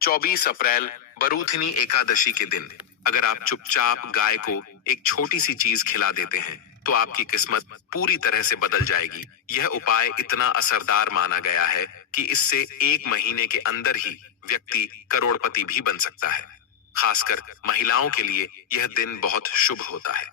24 अप्रैल बरूथिनी एकादशी के दिन अगर आप चुपचाप गाय को एक छोटी सी चीज खिला देते हैं तो आपकी किस्मत पूरी तरह से बदल जाएगी। यह उपाय इतना असरदार माना गया है कि इससे एक महीने के अंदर ही व्यक्ति करोड़पति भी बन सकता है। खासकर महिलाओं के लिए यह दिन बहुत शुभ होता है।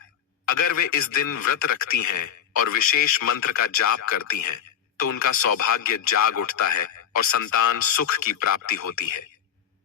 अगर वे इस दिन व्रत रखती हैं और विशेष मंत्र का जाप करती हैं, तो उनका सौभाग्य जाग उठता है और संतान सुख की प्राप्ति होती है।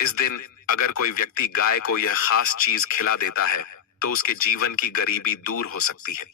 इस दिन अगर कोई व्यक्ति गाय को यह खास चीज खिला देता है तो उसके जीवन की गरीबी दूर हो सकती है।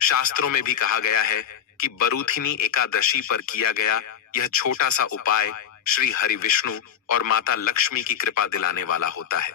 शास्त्रों में भी कहा गया है कि बरूथिनी एकादशी पर किया गया यह छोटा सा उपाय श्री हरि विष्णु और माता लक्ष्मी की कृपा दिलाने वाला होता है।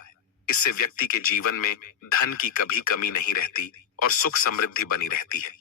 इससे व्यक्ति के जीवन में धन की कभी कमी नहीं रहती और सुख समृद्धि बनी रहती है।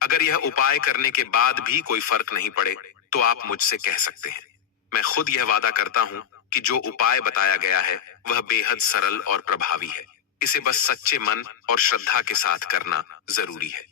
अगर यह उपाय करने के बाद भी कोई फर्क नहीं पड़े तो आप मुझसे कह सकते हैं। मैं खुद यह वादा करता हूँ कि जो उपाय बताया गया है वह बेहद सरल और प्रभावी है। इसे बस सच्चे मन और श्रद्धा के साथ करना जरूरी है।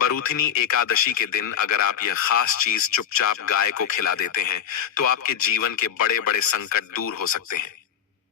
बरूथिनी एकादशी के दिन अगर आप यह खास चीज चुपचाप गाय को खिला देते हैं तो आपके जीवन के बड़े बड़े संकट दूर हो सकते हैं।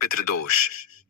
पितृदोष,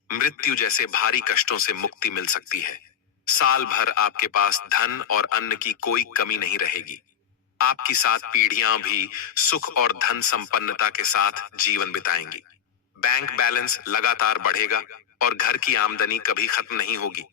मृत्यु जैसे भारी कष्टों से मुक्ति मिल सकती है। साल भर आपके पास धन और अन्न की कोई कमी नहीं रहेगी। आपकी 7 पीढ़ियां भी सुख और धन संपन्नता के साथ जीवन बिताएंगी। बैंक बैलेंस लगातार बढ़ेगा और घर की आमदनी कभी खत्म नहीं होगी।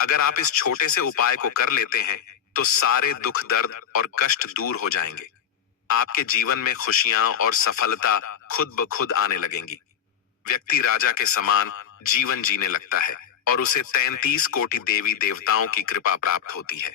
अगर आप इस छोटे से उपाय को कर लेते हैं तो सारे दुख दर्द और कष्ट दूर हो जाएंगे। आपके जीवन में खुशियां और सफलता खुद ब खुद आने लगेंगी। व्यक्ति राजा के समान जीवन जीने लगता है और उसे 33 कोटि देवी देवताओं की कृपा प्राप्त होती है।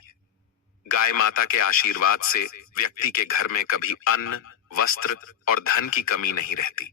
गाय माता के आशीर्वाद से व्यक्ति के घर में कभी अन्न, वस्त्र और धन की कमी नहीं रहती।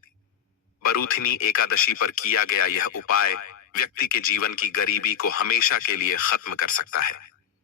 बरूथिनी एकादशी पर किया गया यह उपाय व्यक्ति के जीवन की गरीबी को हमेशा के लिए खत्म कर सकता है।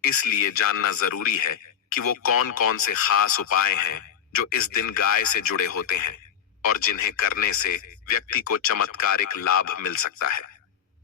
इसलिए जानना जरूरी है कि वो कौन कौन से खास उपाय हैं जो इस दिन गाय से जुड़े होते हैं और जिन्हें करने से व्यक्ति को चमत्कारिक लाभ मिल सकता है।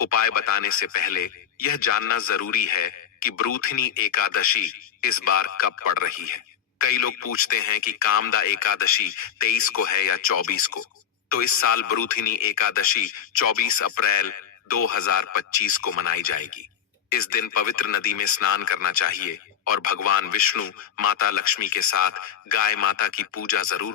उपाय बताने से पहले यह जानना जरूरी है कि बरूथिनी एकादशी इस बार कब पड़ रही है। कई लोग पूछते हैं कि कामदा एकादशी 23 को है या 24 को। तो इस साल बरूथिनी एकादशी 24 अप्रैल 2025 को मनाई जाएगी। इस दिन पवित्र नदी में स्नान करना चाहिए और भगवान विष्णु, माता लक्ष्मी के साथ गाय माता की पूजा जरूर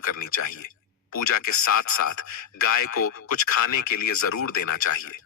करनी चाहिए। पूजा के साथ साथ गाय को कुछ खाने के लिए जरूर देना चाहिए।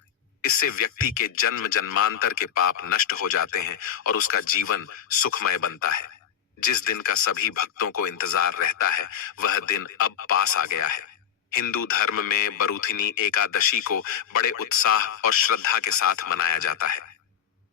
इससे व्यक्ति के जन्म जन्मांतर के पाप नष्ट हो जाते हैं और उसका जीवन सुखमय बनता है। जिस दिन का सभी भक्तों को इंतजार रहता है वह दिन अब पास आ गया है। हिंदू धर्म में बरूथिनी एकादशी को बड़े उत्साह और श्रद्धा के साथ मनाया जाता है।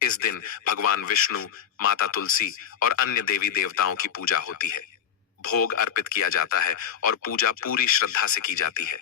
इस दिन भगवान विष्णु, माता तुलसी और अन्य देवी देवताओं की पूजा होती है। भोग अर्पित किया जाता है और पूजा पूरी श्रद्धा से की जाती है।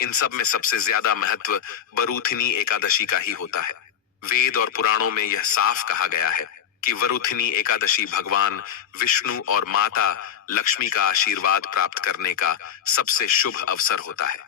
इन सब में सबसे ज्यादा महत्व बरूथिनी एकादशी का ही होता है। वेद और पुराणों में यह साफ कहा गया है कि बरूथिनी एकादशी भगवान विष्णु और माता लक्ष्मी का आशीर्वाद प्राप्त करने का सबसे शुभ अवसर होता है।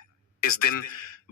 इस दिन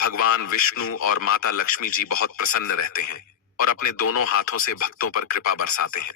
भगवान विष्णु और माता लक्ष्मी जी बहुत प्रसन्न रहते हैं और अपने दोनों हाथों से भक्तों पर कृपा बरसाते हैं।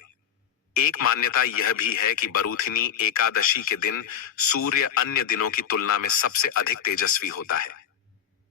एक मान्यता यह भी है कि बरूथिनी एकादशी के दिन सूर्य अन्य दिनों की तुलना में सबसे अधिक तेजस्वी होता है।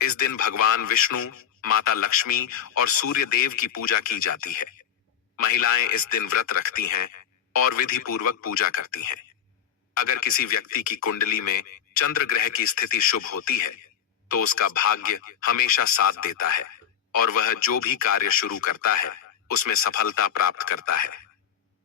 इस दिन भगवान विष्णु, माता लक्ष्मी और सूर्य देव की पूजा की जाती है। महिलाएं इस दिन व्रत रखती हैं और विधि पूर्वक पूजा करती हैं। अगर किसी व्यक्ति की कुंडली में चंद्र ग्रह की स्थिति शुभ होती है तो उसका भाग्य हमेशा साथ देता है और वह जो भी कार्य शुरू करता है उसमें सफलता प्राप्त करता है।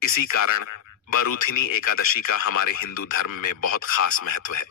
इसी कारण बरूथिनी एकादशी का हमारे हिंदू धर्म में बहुत खास महत्व है।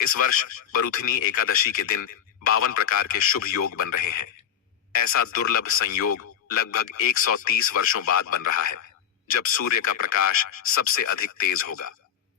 इस वर्ष बरूथिनी एकादशी के दिन 52 प्रकार के शुभ योग बन रहे हैं। ऐसा दुर्लभ संयोग लगभग 130 वर्षों बाद बन रहा है जब सूर्य का प्रकाश सबसे अधिक तेज होगा।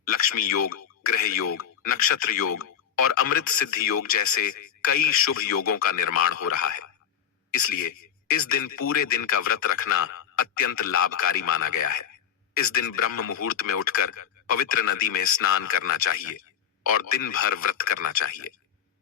लक्ष्मी योग, ग्रह योग, नक्षत्र योग और अमृत सिद्धि योग जैसे कई शुभ योगों का निर्माण हो रहा है। इसलिए इस दिन पूरे दिन का व्रत रखना अत्यंत लाभकारी माना गया है। इस दिन ब्रह्म मुहूर्त में उठकर पवित्र नदी में स्नान करना चाहिए और दिन भर व्रत करना चाहिए।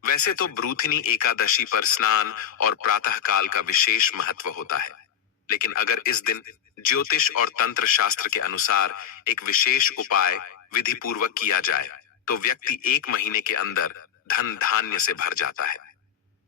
वैसे तो बरूथिनी एकादशी पर स्नान और प्रातः काल का विशेष महत्व होता है, लेकिन अगर इस दिन ज्योतिष और तंत्र शास्त्र के अनुसार एक विशेष उपाय विधि पूर्वक किया जाए तो व्यक्ति 1 महीने के अंदर धन धान्य से भर जाता है।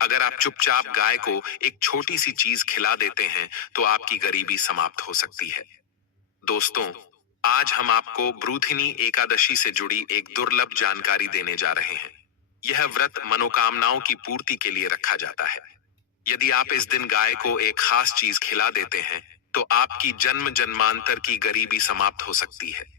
अगर आप चुपचाप गाय को एक छोटी सी चीज खिला देते हैं तो आपकी गरीबी समाप्त हो सकती है। दोस्तों, आज हम आपको ब्रूथिनी एकादशी से जुड़ी एक दुर्लभ जानकारी देने जा रहे हैं। यह व्रत मनोकामनाओं की पूर्ति के लिए रखा जाता है। यदि आप इस दिन गाय को एक खास चीज खिला देते हैं, तो आपकी जन्म जन्मांतर की गरीबी समाप्त हो सकती है।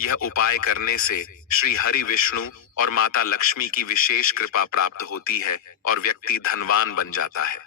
यह उपाय करने से श्री हरि विष्णु और माता लक्ष्मी की विशेष कृपा प्राप्त होती है और व्यक्ति धनवान बन जाता है।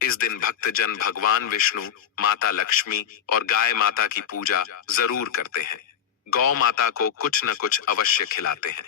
इस दिन भक्तजन भगवान विष्णु, माता लक्ष्मी और गाय माता की पूजा जरूर करते हैं। गौ माता को कुछ न कुछ अवश्य खिलाते हैं।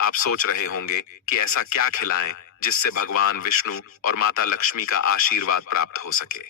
आप सोच रहे होंगे कि ऐसा क्या खिलाएं जिससे भगवान विष्णु और माता लक्ष्मी का आशीर्वाद प्राप्त हो सके।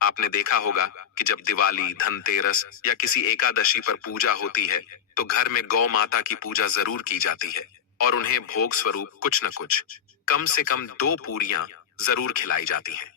आपने देखा होगा कि जब दिवाली, धनतेरस या किसी एकादशी पर पूजा होती है तो घर में गौ माता की पूजा जरूर की जाती है और उन्हें भोग स्वरूप कुछ न कुछ, कम से कम 2 पूरियां जरूर खिलाई जाती हैं।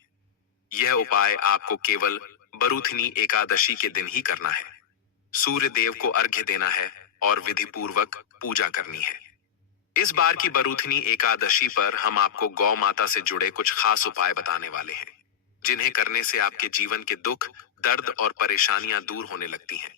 यह उपाय आपको केवल बरूथिनी एकादशी के दिन ही करना है। सूर्य देव को अर्घ्य देना है और विधि पूर्वक पूजा करनी है। इस बार की बरूथिनी एकादशी पर हम आपको गौ माता से जुड़े कुछ खास उपाय बताने वाले हैं, जिन्हें करने से आपके जीवन के दुख, दर्द और परेशानियां दूर होने लगती हैं।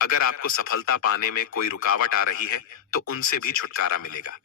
अगर आपको सफलता पाने में कोई रुकावट आ रही है तो उनसे भी छुटकारा मिलेगा।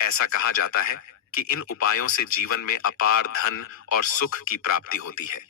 ऐसा कहा जाता है कि इन उपायों से जीवन में अपार धन और सुख की प्राप्ति होती है।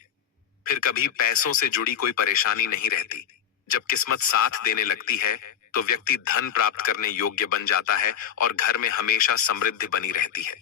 फिर कभी पैसों से जुड़ी कोई परेशानी नहीं रहती। जब किस्मत साथ देने लगती है तो व्यक्ति धन प्राप्त करने योग्य बन जाता है और घर में हमेशा समृद्धि बनी रहती है।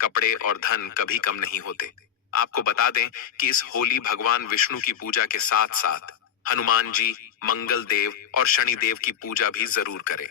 कपड़े और धन कभी कम नहीं होते। आपको बता दें कि इस होली भगवान विष्णु की पूजा के साथ साथ हनुमान जी, मंगल देव और शनि देव की पूजा भी जरूर करें।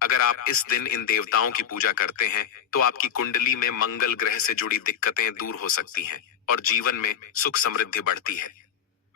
अगर आप इस दिन इन देवताओं की पूजा करते हैं तो आपकी कुंडली में मंगल ग्रह से जुड़ी दिक्कतें दूर हो सकती हैं और जीवन में सुख समृद्धि बढ़ती है।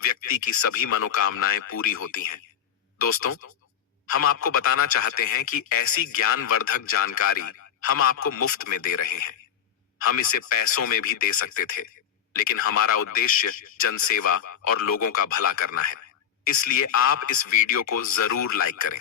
व्यक्ति की सभी मनोकामनाएं पूरी होती हैं। दोस्तों, हम आपको बताना चाहते हैं कि ऐसी ज्ञानवर्धक जानकारी हम आपको मुफ्त में दे रहे हैं। हम इसे पैसों में भी दे सकते थे, लेकिन हमारा उद्देश्य जनसेवा और लोगों का भला करना है। इसलिए आप इस वीडियो को जरूर लाइक करें।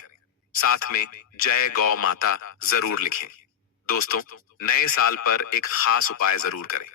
साथ में जय गौ माता जरूर लिखें। दोस्तों, नए साल पर एक खास उपाय जरूर करें।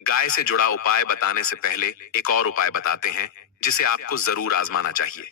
गाय से जुड़ा उपाय बताने से पहले एक और उपाय बताते हैं जिसे आपको जरूर आजमाना चाहिए।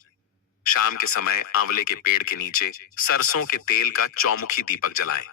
शाम के समय आंवले के पेड़ के नीचे सरसों के तेल का चौमुखी दीपक जलाएं।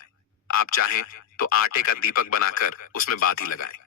आप चाहें तो आटे का दीपक बनाकर उसमें बाती लगाएं।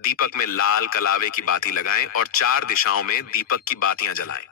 दीपक में लाल कलावे की बाती लगाएं और 4 दिशाओं में दीपक की बातियां जलाएं।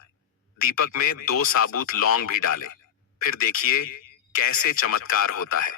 दीपक में 2 साबुत लौंग भी डालें। फिर देखिए कैसे चमत्कार होता है।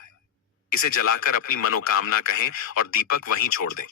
इसे जलाकर अपनी मनोकामना कहें और दीपक वहीं छोड़ दें।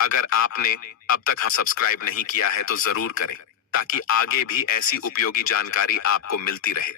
अगर आपने अब तक सब्सक्राइब नहीं किया है तो जरूर करें, ताकि आगे भी ऐसी उपयोगी जानकारी आपको मिलती रहे।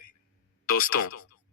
दोस्तों,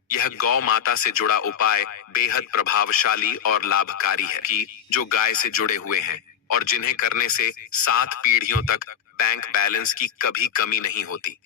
यह गौ माता से जुड़ा उपाय बेहद प्रभावशाली और लाभकारी है कि जो गाय से जुड़े हुए हैं और जिन्हें करने से 7 पीढ़ियों तक बैंक बैलेंस की कभी कमी नहीं होती।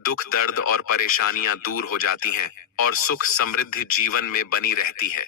दुख, दर्द और परेशानियां दूर हो जाती हैं और सुख समृद्धि जीवन में बनी रहती है।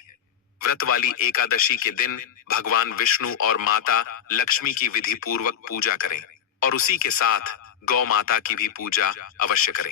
व्रत वाली एकादशी के दिन भगवान विष्णु और माता लक्ष्मी की विधि पूर्वक पूजा करें और उसी के साथ गौ माता की भी पूजा अवश्य करें।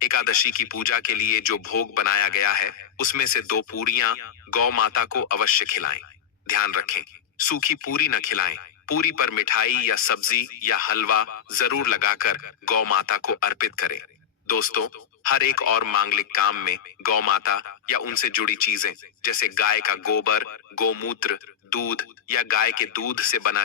एकादशी की पूजा के लिए जो भोग बनाया गया है उसमें से 2 पूरियां गौ माता को अवश्य खिलाएं। ध्यान रखें, सूखी पूरी न खिलाएं। पूरी पर मिठाई या सब्जी या हलवा जरूर लगाकर गौ माता को अर्पित करें। दोस्तों, हर एक और मांगलिक काम में गौ माता या उनसे जुड़ी चीजें जैसे गाय का गोबर, गोमूत्र, दूध या गाय के दूध से बना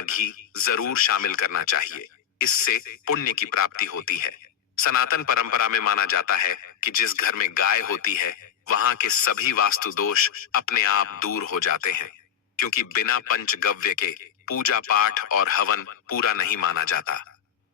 घी जरूर शामिल करना चाहिए। इससे पुण्य की प्राप्ति होती है। सनातन परंपरा में माना जाता है कि जिस घर में गाय होती है वहां के सभी वास्तु दोष अपने आप दूर हो जाते हैं, क्योंकि बिना पंचगव्य के पूजा पाठ और हवन पूरा नहीं माना जाता।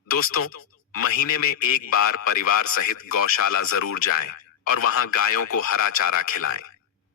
दोस्तों, महीने में एक बार परिवार सहित गौशाला जरूर जाएं और वहां गायों को हरा चारा खिलाएं।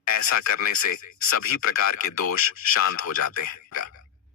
ऐसा करने से सभी प्रकार के दोष शांत हो जाते हैं।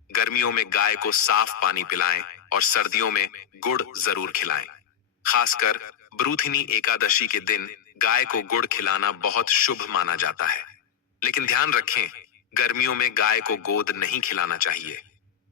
गर्मियों में गाय को साफ पानी पिलाएं और सर्दियों में गुड़ जरूर खिलाएं। खासकर ब्रूथिनी एकादशी के दिन गाय को गुड़ खिलाना बहुत शुभ माना जाता है। लेकिन ध्यान रखें, गर्मियों में गाय को गोद नहीं खिलाना चाहिए।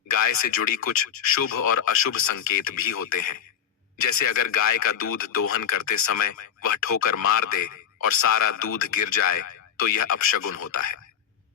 गाय से जुड़ी कुछ शुभ और अशुभ संकेत भी होते हैं। जैसे अगर गाय का दूध दोहन करते समय वह ठोकर मार दे और सारा दूध गिर जाए तो यह अपशगुन होता है।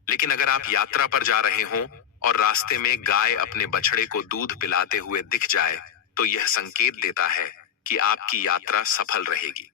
लेकिन अगर आप यात्रा पर जा रहे हों और रास्ते में गाय अपने बछड़े को दूध पिलाते हुए दिख जाए तो यह संकेत देता है कि आपकी यात्रा सफल रहेगी।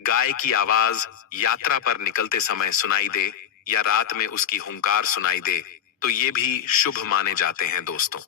गाय की आवाज यात्रा पर निकलते समय सुनाई दे या रात में उसकी हुंकार सुनाई दे तो ये भी शुभ माने जाते हैं दोस्तों।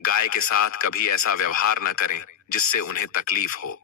गाय के साथ कभी ऐसा व्यवहार न करें जिससे उन्हें तकलीफ हो।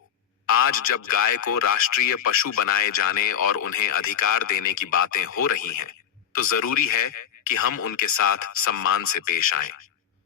आज जब गाय को राष्ट्रीय पशु बनाए जाने और उन्हें अधिकार देने की बातें हो रही हैं, तो जरूरी है कि हम उनके साथ सम्मान से पेश आएं।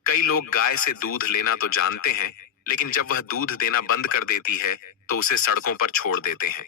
कई लोग गाय से दूध लेना तो जानते हैं, लेकिन जब वह दूध देना बंद कर देती है तो उसे सड़कों पर छोड़ देते हैं।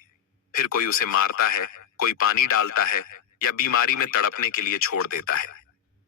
फिर कोई उसे मारता है, कोई पानी डालता है या बीमारी में तड़पने के लिए छोड़ देता है।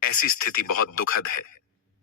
ऐसी स्थिति बहुत दुखद है।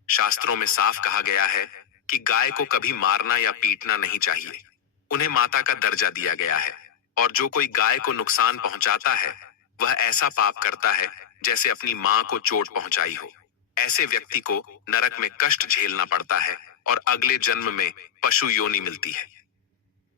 शास्त्रों में साफ कहा गया है कि गाय को कभी मारना या पीटना नहीं चाहिए। उन्हें माता का दर्जा दिया गया है और जो कोई गाय को नुकसान पहुंचाता है वह ऐसा पाप करता है जैसे अपनी मां को चोट पहुंचाई हो। ऐसे व्यक्ति को नरक में कष्ट झेलना पड़ता है और अगले जन्म में पशु योनि मिलती है।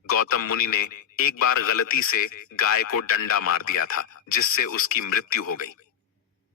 गौतम मुनि ने एक बार गलती से गाय को डंडा मार दिया था जिससे उसकी मृत्यु हो गई।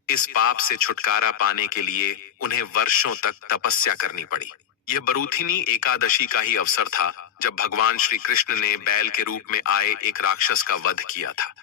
इस पाप से छुटकारा पाने के लिए उन्हें वर्षों तक तपस्या करनी पड़ी। यह बरूथिनी एकादशी का ही अवसर था जब भगवान श्री कृष्ण ने बैल के रूप में आए एक राक्षस का वध किया था।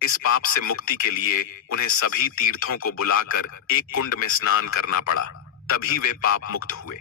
इस पाप से मुक्ति के लिए उन्हें सभी तीर्थों को बुलाकर एक कुंड में स्नान करना पड़ा, तभी वे पाप मुक्त हुए।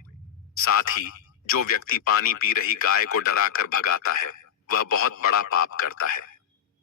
साथ ही जो व्यक्ति पानी पी रही गाय को डराकर भगाता है वह बहुत बड़ा पाप करता है।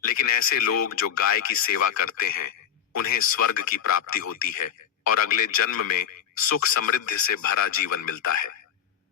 लेकिन ऐसे लोग जो गाय की सेवा करते हैं उन्हें स्वर्ग की प्राप्ति होती है और अगले जन्म में सुख समृद्धि से भरा जीवन मिलता है।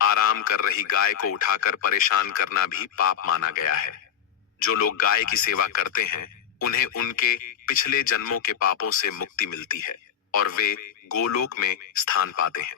आराम कर रही गाय को उठाकर परेशान करना भी पाप माना गया है। जो लोग गाय की सेवा करते हैं उन्हें उनके पिछले जन्मों के पापों से मुक्ति मिलती है और वे गोलोक में स्थान पाते हैं।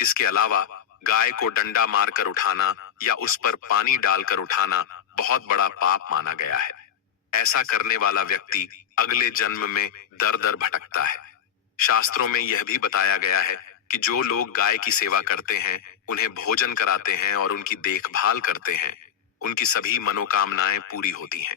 इसके अलावा गाय को डंडा मारकर उठाना या उस पर पानी डालकर उठाना बहुत बड़ा पाप माना गया है। ऐसा करने वाला व्यक्ति अगले जन्म में दर दर भटकता है। शास्त्रों में यह भी बताया गया है कि जो लोग गाय की सेवा करते हैं, उन्हें भोजन कराते हैं और उनकी देखभाल करते हैं, उनकी सभी मनोकामनाएं पूरी होती हैं।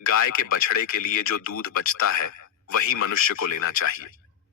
गाय के बछड़े के लिए जो दूध बचता है वही मनुष्य को लेना चाहिए।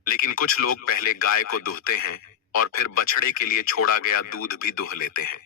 लेकिन कुछ लोग पहले गाय को दुहते हैं और फिर बछड़े के लिए छोड़ा गया दूध भी दुह लेते हैं।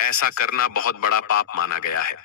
ऐसा करना बहुत बड़ा पाप माना गया है।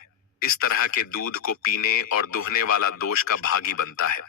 इस तरह के दूध को पीने और दुहने वाला दोष का भागी बनता है।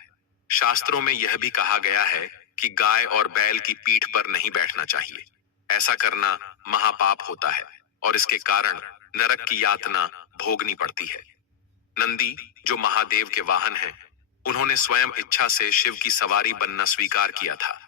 शास्त्रों में यह भी कहा गया है कि गाय और बैल की पीठ पर नहीं बैठना चाहिए। ऐसा करना महापाप होता है और इसके कारण नरक की यातना भोगनी पड़ती है। नंदी, जो महादेव के वाहन हैं, उन्होंने स्वयं इच्छा से शिव की सवारी बनना स्वीकार किया था,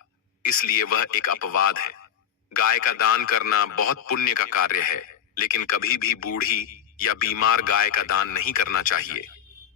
इसलिए वह एक अपवाद है। गाय का दान करना बहुत पुण्य का कार्य है, लेकिन कभी भी बूढ़ी या बीमार गाय का दान नहीं करना चाहिए।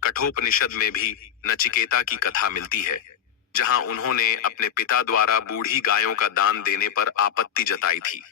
कठोपनिषद में भी नचिकेता की कथा मिलती है, जहां उन्होंने अपने पिता द्वारा बूढ़ी गायों का दान देने पर आपत्ति जताई थी।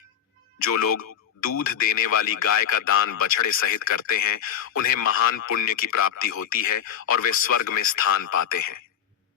जो लोग दूध देने वाली गाय का दान बछड़े सहित करते हैं, उन्हें महान पुण्य की प्राप्ति होती है और वे स्वर्ग में स्थान पाते हैं।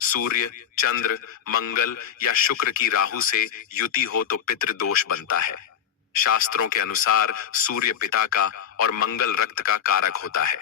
सूर्य, चंद्र, मंगल या शुक्र की राहु से युति हो तो पितृदोष बनता है। शास्त्रों के अनुसार सूर्य पिता का और मंगल रक्त का कारक होता है।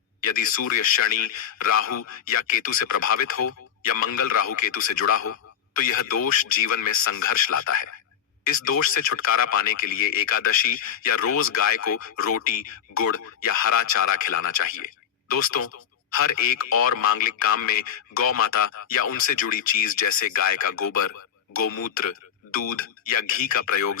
यदि सूर्य शनि, राहु या केतु से प्रभावित हो या मंगल राहु केतु से जुड़ा हो तो यह दोष जीवन में संघर्ष लाता है। इस दोष से छुटकारा पाने के लिए एकादशी या रोज गाय को रोटी, गुड़ या हरा चारा खिलाना चाहिए। दोस्तों, हर एक और मांगलिक काम में गौ माता या उनसे जुड़ी चीज जैसे गाय का गोबर, गोमूत्र, दूध या घी का प्रयोग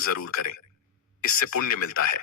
जरूर करें। इससे पुण्य मिलता है।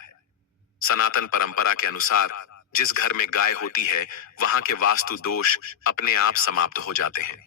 सनातन परंपरा के अनुसार जिस घर में गाय होती है वहां के वास्तु दोष अपने आप समाप्त हो जाते हैं।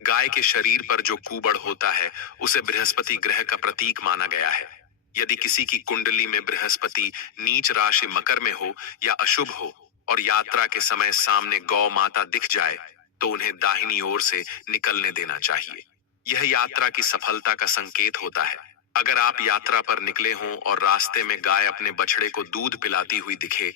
गाय के शरीर पर जो कुबड़ होता है उसे बृहस्पति ग्रह का प्रतीक माना गया है। यदि किसी की कुंडली में बृहस्पति नीच राशि मकर में हो या अशुभ हो और यात्रा के समय सामने गौ माता दिख जाए तो उन्हें दाहिनी ओर से निकलने देना चाहिए। यह यात्रा की सफलता का संकेत होता है। अगर आप यात्रा पर निकले हों और रास्ते में गाय अपने बछड़े को दूध पिलाती हुई दिखे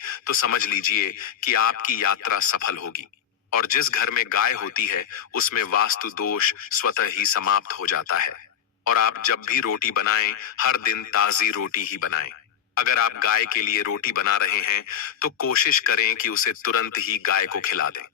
तो समझ लीजिए कि आपकी यात्रा सफल होगी। और जिस घर में गाय होती है उसमें वास्तु दोष स्वतः ही समाप्त हो जाता है। और आप जब भी रोटी बनाएं, हर दिन ताजी रोटी ही बनाएं। अगर आप गाय के लिए रोटी बना रहे हैं तो कोशिश करें कि उसे तुरंत ही गाय को खिला दें।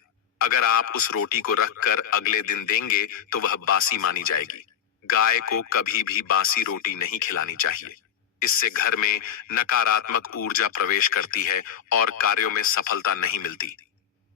अगर आप उस रोटी को रखकर अगले दिन देंगे तो वह बासी मानी जाएगी। गाय को कभी भी बासी रोटी नहीं खिलानी चाहिए। इससे घर में नकारात्मक ऊर्जा प्रवेश करती है और कार्यों में सफलता नहीं मिलती।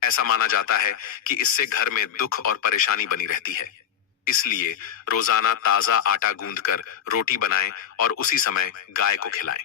ऐसा माना जाता है कि इससे घर में दुख और परेशानी बनी रहती है। इसलिए रोजाना ताजा आटा गूंथकर रोटी बनाएं और उसी समय गाय को खिलाएं।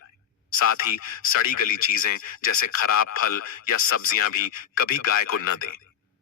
साथ ही सड़ी गली चीजें जैसे खराब फल या सब्जियां भी कभी गाय को न दें।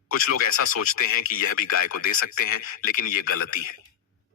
कुछ लोग ऐसा सोचते हैं कि यह भी गाय को दे सकते हैं, लेकिन यह गलती है।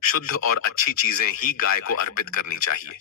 शुद्ध और अच्छी चीजें ही गाय को अर्पित करनी चाहिए।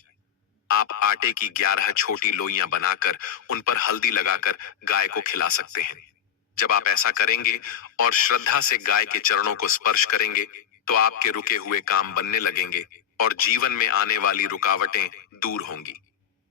आप आटे की 11 छोटी लोइयां बनाकर उन पर हल्दी लगाकर गाय को खिला सकते हैं। जब आप ऐसा करेंगे और श्रद्धा से गाय के चरणों को स्पर्श करेंगे, तो आपके रुके हुए काम बनने लगेंगे और जीवन में आने वाली रुकावटें दूर होंगी।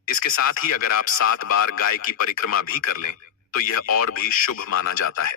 इसके साथ ही अगर आप 7 बार गाय की परिक्रमा भी कर लें, तो यह और भी शुभ माना जाता है।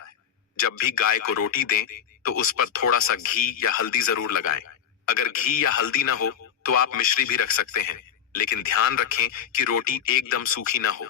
जब भी गाय को रोटी दें, तो उस पर थोड़ा सा घी या हल्दी जरूर लगाएं। अगर घी या हल्दी ना हो, तो आप मिश्री भी रख सकते हैं, लेकिन ध्यान रखें कि रोटी एकदम सूखी ना हो।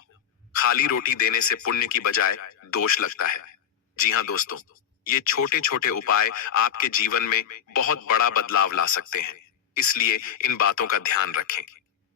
खाली रोटी देने से पुण्य की बजाय दोष लगता है। जी हाँ दोस्तों, ये छोटे छोटे उपाय आपके जीवन में बहुत बड़ा बदलाव ला सकते हैं। इसलिए इन बातों का ध्यान रखें।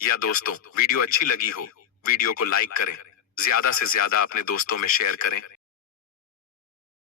या दोस्तों, वीडियो अच्छी लगी हो, वीडियो को लाइक करें, ज्यादा से ज्यादा अपने दोस्तों में शेयर करें